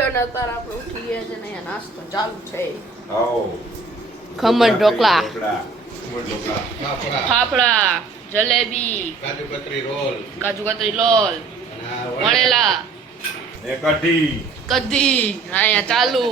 Video ને અત્યારે આપણે ઉઠી ગયા છે ને અહીંયા નાસ્તો ચાલુ છે. આવો ખમણ ઢોકળા, ખમણ ઢોકળા, ફાફડા, જલેબી, કાજુ કતરી રોલ, લોલ, વણેલા, ને કઢી. કઢી અહીંયા ચાલુ.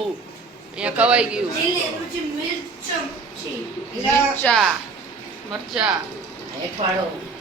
અહીંયા ખવાઈ ગયું. મિરચા, મરચા,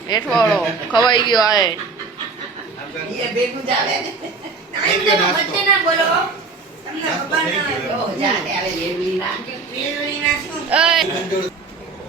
હેઠવાળો ખવાઈ ગયો. આ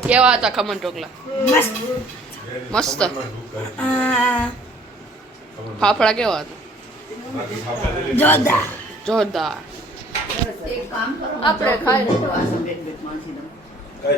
કેવા હતા ખમણ ઢોકળા? મસ્ત. ફાફડા કેવા હતા? જોરદાર. આપણે ખાઈ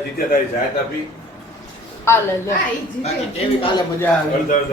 જીત્યા તારી જાત આપી.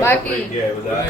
બાકી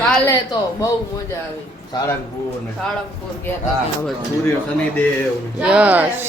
કાલે તો બહુ મજા આવી. સાળંગપુર ગયા સૂર્ય શનિદેવ યસ.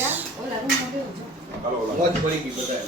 મોજ પડી ગઈ બધા.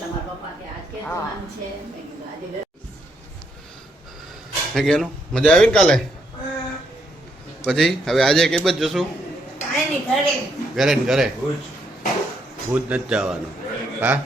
મજા આવી ને કાલે? પછી હવે આજે કે બધ જશું ઘરે ને ઘરે. ભૂત નથી જવાનું. હા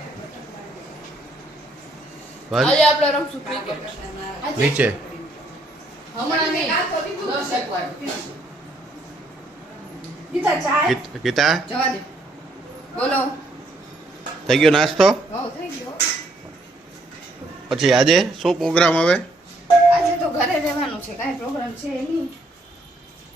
આજે આપણે રમશું ક્રિકેટ નીચે. હમણાં નહીં 10 એક વાર. ગીતા જવા દે. બોલો. થઈ ગયો નાસ્તો? થઈ ગયો. પછી આજે શું પ્રોગ્રામ હવે? આજે તો ઘરે રહેવાનું છે, કાંઈ પ્રોગ્રામ છે નહીં.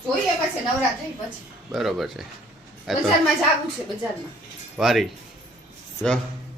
જોઈએ પછી નવરાત્રી પછી. બરોબર છે. આ તો બજારમાં જાવું છે, બજારમાં. વારી જો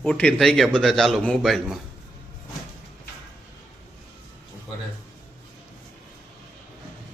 ઉઠીને થઈ ગયા બધા ચાલુ મોબાઈલમાં.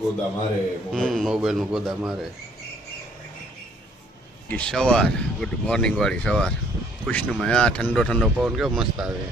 ગોદા મારે મોબાઈલમાં ગોદા મારે. સવાર ગુડ મોર્નિંગ વાળી સવાર ખુશનુમા. હા ઠંડો ઠંડો પવન કેવો મસ્ત આવે.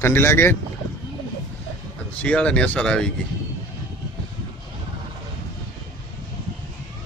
ઠંડી લાગે? શિયાળાની અસર આવી ગઈ.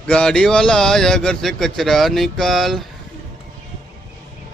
ગાડી વાલા આયા ઘર સે કચરા નિકાલ.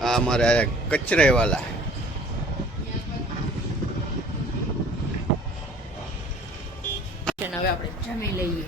હા અમારે આયા કચરે વાલા. હવે આપણે જમી લઈએ.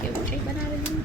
કેવું છે બનાવેલું?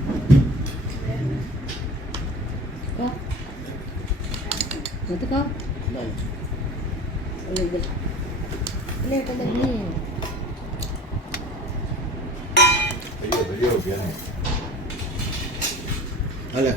હાલે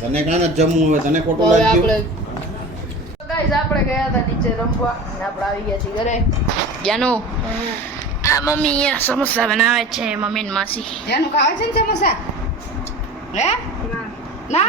તને કાને જમવું હવે? તને ખોટું લાગ્યું? ગાઈસ આપણે ગયા હતા નીચે રમવા અને આપણે આવી ગયા છીએ ઘરે. જાનો આ મમ્મી અહીંયા સમોસા બનાવે છે. મમ્મી ને માસી જાનું ખાવે છે ને સમોસા? હે ના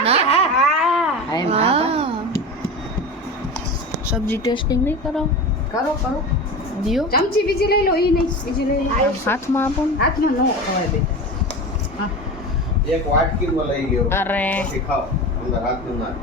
સબ્જી ટેસ્ટિંગ નહીં કરો? કરો દિયો ચમચી બીજી લઈ લો. ઈ નહીં બીજી લઈ લો. હાથમાં આપો ને. હાથમાં નો ખવાય બે. એક વાટકીમાં લઈ લ્યો. અરે પછી ખાઓ. અંદર હાથ ન નાખ.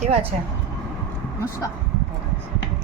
કેવા છે? મસ્ત.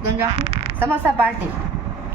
ગંજા સમોસા પાર્ટી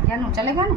ક્યાંનું ચલેગા ને?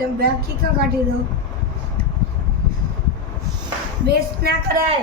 तुम बाकी का काटी दो वेस्ट ना कराए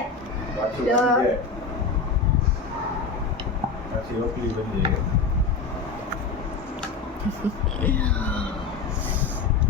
પાછી રોટલી બની જાય.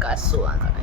કાસુ આ કરે.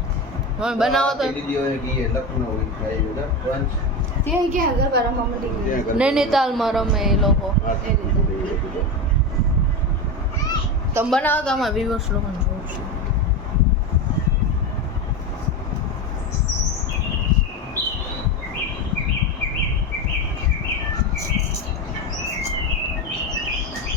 મમ્મી બનાવો તો દીદી હોય કે એ લખનઉ હોય ખાઈ બધા ફ્રેન્ચ. ત્યાં ક્યાં ગરબા રમવા મળી ગઈ? નૈનીતાલમાં રમે એ લોકો. તમે બનાવો તો આમાં વિવર્સ લોકોને જોઉં છું.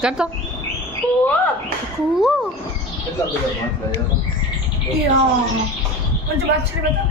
કરતો કેટલા બધા માછલા यार मुझे मछली बता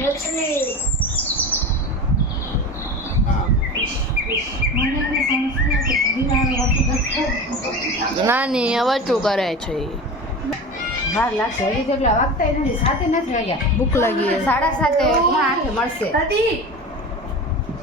मछली હા નાની વચું કરે છે. વાર લાગશે હજી તો એટલા વાગતા નથી. સાથે નથી વાગ્યા. ભૂખ લાગી. 7:30 પોણા 8 મળશે. दादी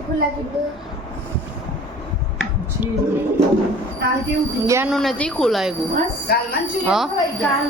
खुला की दो કાલ કેવું જ્ઞાનુ ને તીખું લાગ્યું બસ કાલ મંચુરિયન હા? ખવાઈ ગયા. કાલ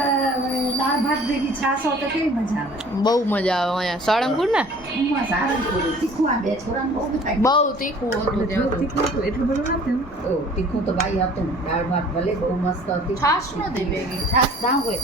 દાળ ભાત ભેગી છાશ હોય તો કેવી મજા આવે બહુ મજા આવે અહીંયા સાળંગપુર ને સારંગપુર તીખું આ બે છોરાને બહુ ખાઈ બહુ તીખું હતું ત્યાં તો. એટલું બધું નથી ઓ તીખું તો ભાઈ હતું દાળ ભાત ભલે બહુ મસ્ત હતી છાશ નથી ભેગી છાસ ના હોય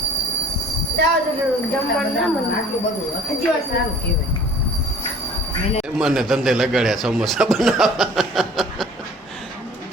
જમવાનું ના મને આટલું બધું હજી વાર સારું કહેવાય મને ધંધે લગાડ્યા સમોસા બનાવવા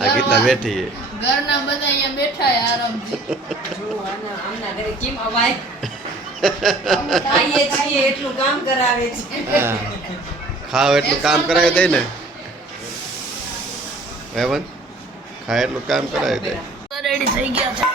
આ ગીતા બેઠી છે. ઘરના બધા અહીંયા બેઠા છે આરામથી જો આમના ઘરે કેમ અવાય ખાઈએ છીએ એટલું કામ કરાવે છે હા. ખાવ એટલું કામ કરાવી દે ને હેવન ખાય એટલું કામ કરાવી દે રેડી થઈ ગયા છે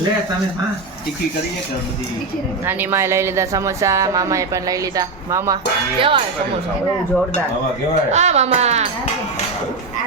લે તમે હા તીખી કરીએ કે બધી નાની માએ લઈ લીધા સમોસા મામાએ પણ લઈ લીધા મામા કેવા છે સમોસા બહુ જોરદાર આમાં કેવાય આ મામા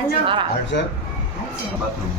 સારા. હાલસર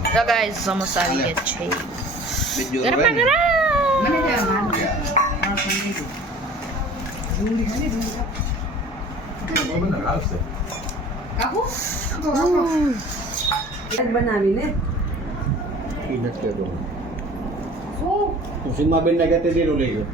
તો ગાઈસ સમોસા આવી ગયા છે બીજું ગરમા હોય ને? ગરમ મને ત્યાં બરાબર આવશે કાપું બનાવીને ઈ નથી કહેતો. શું હું સીમાબેનને કહેતી હતી એનું લઈ ગયો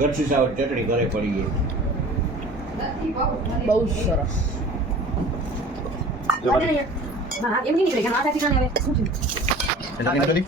ગરસી સાવ ચટણી ઘરે પડી ગઈ નથી બહુ મને બહુ સરસ એમ નહીં નીકળે કે માથા ઠીકાણે આવે શું થયું એના કઈ નથી?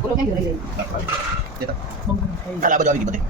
બોલો કેમ રહી ગઈ ચાલ, આ બાજુ આવી ગઈ બધી.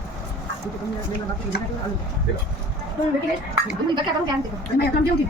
પણ વેકી લે હું કટકા કરું કે આમ તે અને મેં કેવું થયું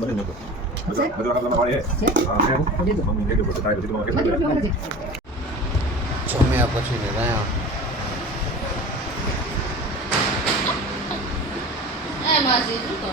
બધું નાખો. બધું ખાતા પાડે હા મમ્મી કીધું પછી તારે કીધું નથી કેટલું રોટલી નથી જમ્યા પછી ને રહ્યા એ માસી શું કરો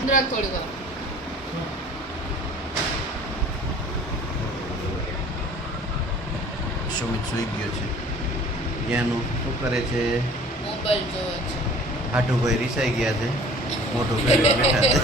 ઇન્દ્રાક થોડી વાર સુમિત સુઈ ગયો છે ત્યાંનું શું કરે છે મોબાઈલ જોવે છે હાટુભાઈ રીસાઈ ગયા છે મોટું ફેરવી બેઠા છે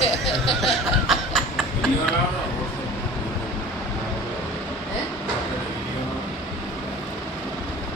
હે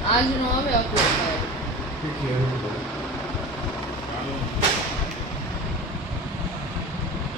આજનો હવે અપલોડ થાય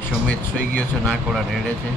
સુમિત સુઈ ગયો છે નાકોડા રેડે છે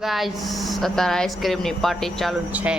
ગાઈસ અત્યારે આઈસ્ક્રીમની પાર્ટી ચાલુ છે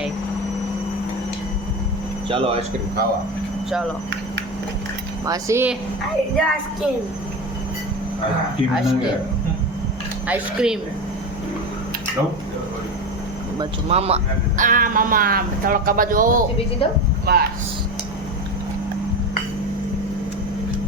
ચાલો આઈસ્ક્રીમ ખાવા ચાલો માસી આઈસ્ક્રીમ આઈસ્ક્રીમ બાજુ મામા આ મામા થોડોક આ બાજુ આવો બીજી દો બસ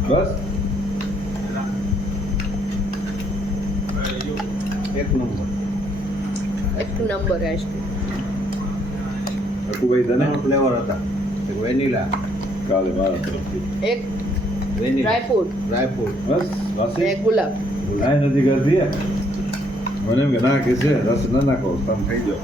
બસ એક નંબર એક નંબર આઈસ્ક્રીમ અકુભાઈ તને ફ્લેવર હતા એક વેનીલા કાલે મારા તરફથી એક વેનીલા ડ્રાયફ્રૂટ ડ્રાયફ્રૂટ બસ વાસી એક ગુલાબ ભૂલાય નથી કરતી મને એમ કે ના કે છે રસ ન નાખો તમે થઈ જાઓ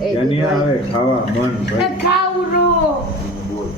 એક એની આવે ખાવા મન ખાવું રો બોલ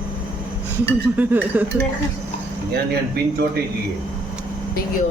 ત્યાં પિન ચોટી જઈએ થઈ ગયો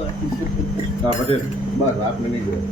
હા પટેલ બસ આપને નહીં જોઈએ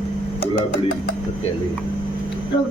ગુલાબડી સત્ય લઈ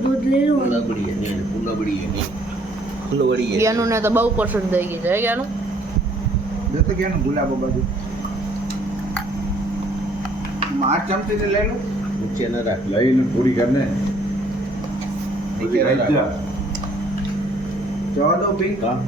દૂધ લઈ લો ફૂલબડી નહીં ફૂલબડી નહીં ફૂલબડી જ્ઞાનુ ને તો બહુ પસંદ થઈ ગઈ છે જ્ઞાનુ જતો ગયા ને ગુલાબો બાજુ માર ચમચી ને લઈ લો નીચે ન રાખ લઈને પૂરી કરને નીચે ન રાખ જવા દો પિંક હા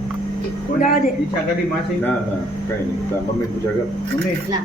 ના દે ઈચ્છા કરી માસી ના ના કઈ નહીં તાર મમ્મી પૂછા કર મમ્મી ના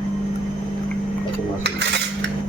તો માસી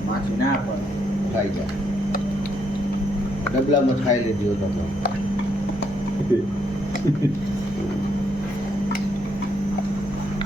માસી ના પણ ખાઈ જા ડબલામાં ખાઈ લેજો તમે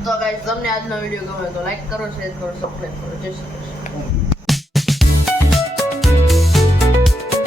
તો ગાઈસ તમને આજનો વિડીયો ગમે તો લાઈક કરો શેર કરો સબસ્ક્રાઇબ કરો જય શ્રી કૃષ્ણ